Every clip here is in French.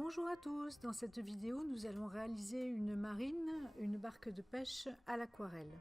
Bonjour à tous, dans cette vidéo nous allons réaliser une marine, une barque de pêche à l'aquarelle.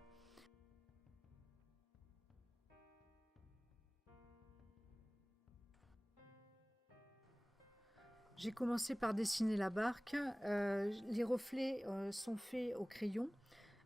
J'ai commencé par dessiner la barque, les reflets sont faits au crayon,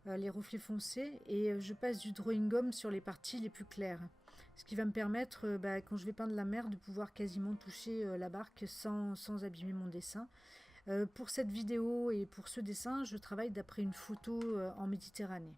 les reflets foncés, et je passe du drawing gum sur les parties les plus claires. Ce qui va me permettre, quand je vais peindre la mer, de pouvoir quasiment toucher la barque sans abîmer mon dessin. Pour cette vidéo et pour ce dessin, je travaille d'après une photo en Méditerranée.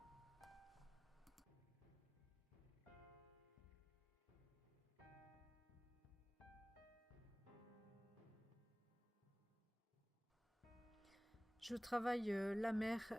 Je travaille la mer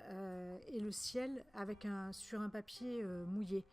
et le ciel sur un papier mouillé.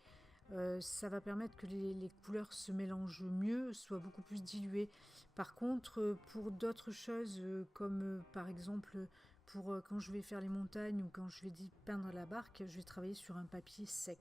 Ça va permettre que les couleurs se mélangent mieux, soient beaucoup plus diluées. Par contre, pour d'autres choses, comme par exemple pour quand je vais faire les montagnes ou quand je vais peindre la barque, je vais travailler sur un papier sec.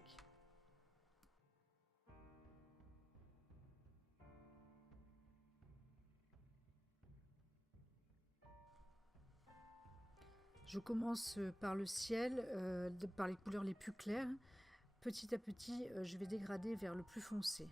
Je commence par le ciel, par les couleurs les plus claires. Petit à petit, je vais dégrader vers le plus foncé.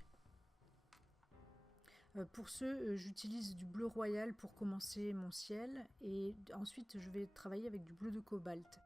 Pour ce, j'utilise du bleu royal pour commencer mon ciel et ensuite je vais travailler avec du bleu de cobalt.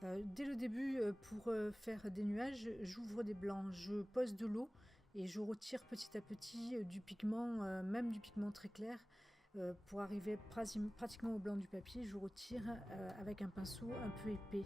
Dès le début, pour faire des nuages, j'ouvre des blancs, je pose de l'eau et je retire petit à petit du pigment, même du pigment très clair, pour arriver pratiquement au blanc du papier. Je retire avec un pinceau un peu épais.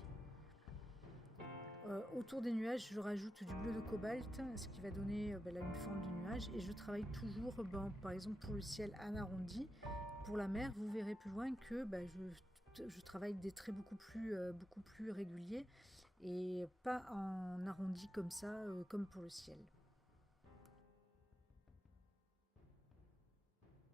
Autour des nuages, je rajoute du bleu de cobalt, ce qui va donner là, une forme de nuage. Et je travaille toujours, par exemple pour le ciel, en arrondi. Pour la mer, vous verrez plus loin que je travaille des traits beaucoup plus réguliers et pas en arrondi comme ça, comme pour le ciel.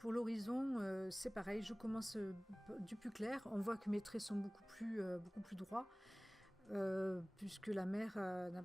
Pour l'horizon, c'est pareil, je commence du plus clair. On voit que mes traits sont beaucoup plus droits, puisque la mer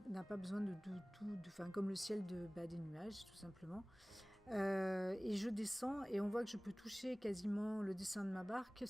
n'a pas besoin de tout, comme le ciel des nuages, tout simplement. Et je descends et on voit que je peux toucher quasiment le dessin de ma barque,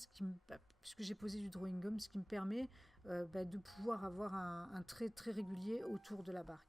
puisque j'ai posé du drawing gum, ce qui me permet de pouvoir avoir un trait très régulier autour de la barque.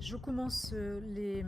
Je commence les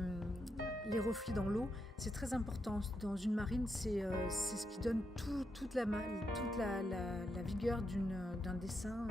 reflets dans l'eau. C'est très important. Dans une marine, c'est ce qui donne toute la vigueur d'un dessin.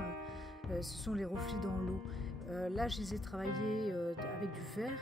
Ce sont les reflets dans l'eau. Là, je les ai travaillés avec du vert,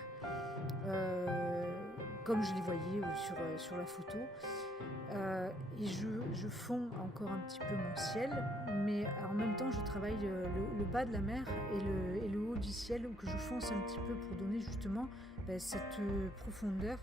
comme je les voyais sur la photo. Et je fonds encore un petit peu mon ciel, mais en même temps je travaille le bas de la mer et le haut du ciel, où que je fonce un petit peu pour donner justement cette profondeur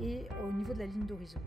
et au niveau de la ligne d'horizon.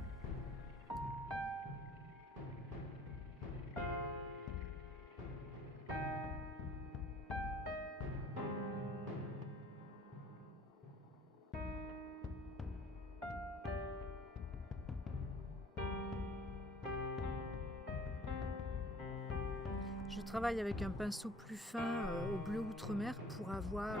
Je travaille avec un pinceau plus fin au bleu outre-mer pour avoir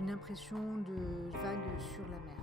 une impression de vague sur la mer.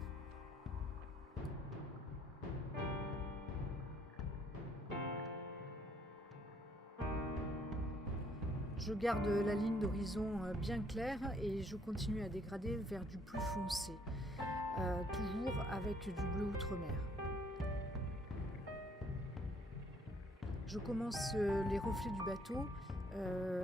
Je garde la ligne d'horizon bien claire et je continue à dégrader vers du plus foncé, toujours avec du bleu outre-mer. Je commence les reflets du bateau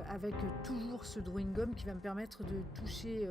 avec toujours ce drawing gum qui va me permettre de toucher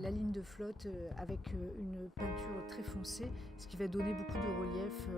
la ligne de flotte avec une peinture très foncée, ce qui va donner beaucoup de relief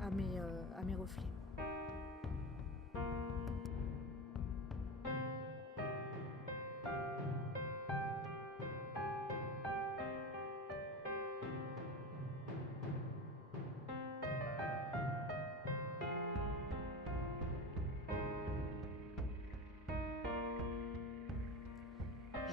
à mes reflets.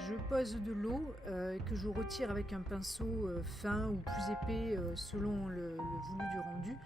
Je pose de l'eau que je retire avec un pinceau fin ou plus épais selon le voulu du rendu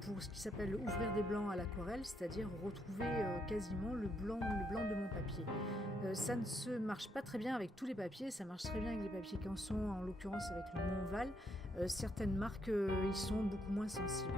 pour ce qui s'appelle ouvrir des blancs à l'aquarelle, c'est-à-dire retrouver quasiment le blanc de mon papier. Ça ne se marche pas très bien avec tous les papiers, ça marche très bien avec les papiers Canson, en l'occurrence avec le Montval. Certaines marques y sont beaucoup moins sensibles.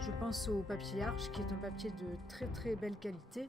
Je pense au papier Arche qui est un papier de très très belle qualité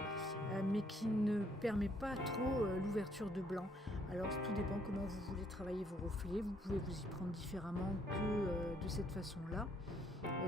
mais qui ne permet pas trop l'ouverture de blanc. Alors tout dépend comment vous voulez travailler vos reflets, vous pouvez vous y prendre différemment que de cette façon-là.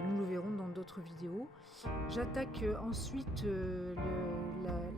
Nous le verrons dans d'autres vidéos. J'attaque ensuite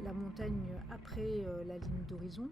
la montagne après la ligne d'horizon.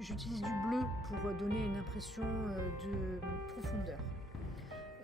J'utilise du bleu pour donner une impression de profondeur.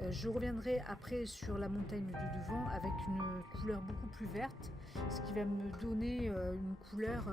Je reviendrai après sur la montagne du devant avec une couleur beaucoup plus verte, ce qui va me donner une couleur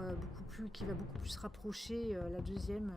qui va beaucoup plus rapprocher la deuxième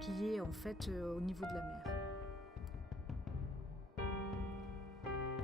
qui est en fait au niveau de la mer.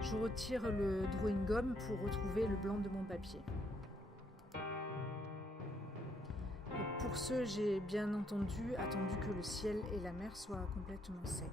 Je retire le drawing gum pour retrouver le blanc de mon papier. Pour ce, j'ai bien entendu attendu que le ciel et la mer soient complètement secs.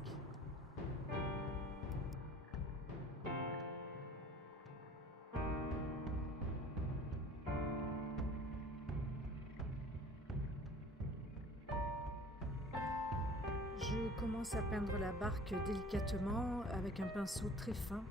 Je commence à peindre la barque délicatement avec un pinceau très fin.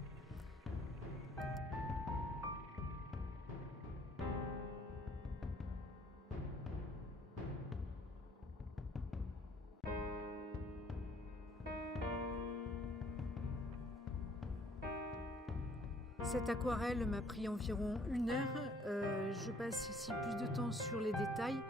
Cette aquarelle m'a pris environ 1 heure. Je passe ici plus de temps sur les détails.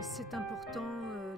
C'est important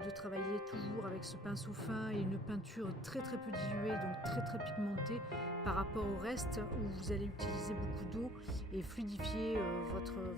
de travailler toujours avec ce pinceau fin et une peinture très très peu diluée, donc très très pigmentée par rapport au reste où vous allez utiliser beaucoup d'eau et fluidifier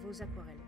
vos aquarelles.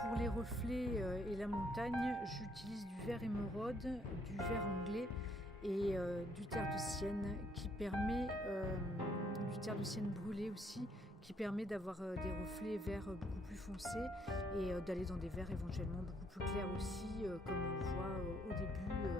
Pour les reflets et la montagne, j'utilise du vert émeraude, du vert anglais et du terre de sienne qui permet, du terre de sienne brûlé aussi, qui permet d'avoir des reflets verts beaucoup plus foncés et d'aller dans des verts éventuellement beaucoup plus clairs aussi, comme on le voit au début de l'eau.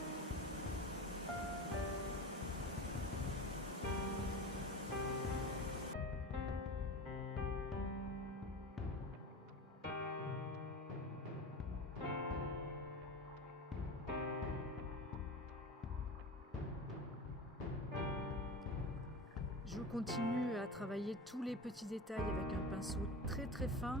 Je continue à travailler tous les petits détails avec un pinceau très très fin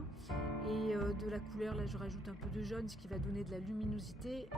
et de la couleur, là je rajoute un peu de jaune, ce qui va donner de la luminosité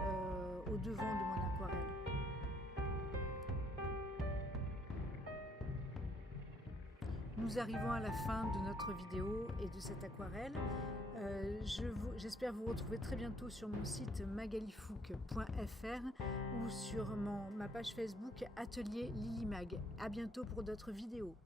au devant de mon aquarelle. Nous arrivons à la fin de notre vidéo et de cette aquarelle. J'espère vous retrouver très bientôt sur mon site magalifouk.fr ou sur ma page Facebook Atelier Lily Mag. À bientôt pour d'autres vidéos.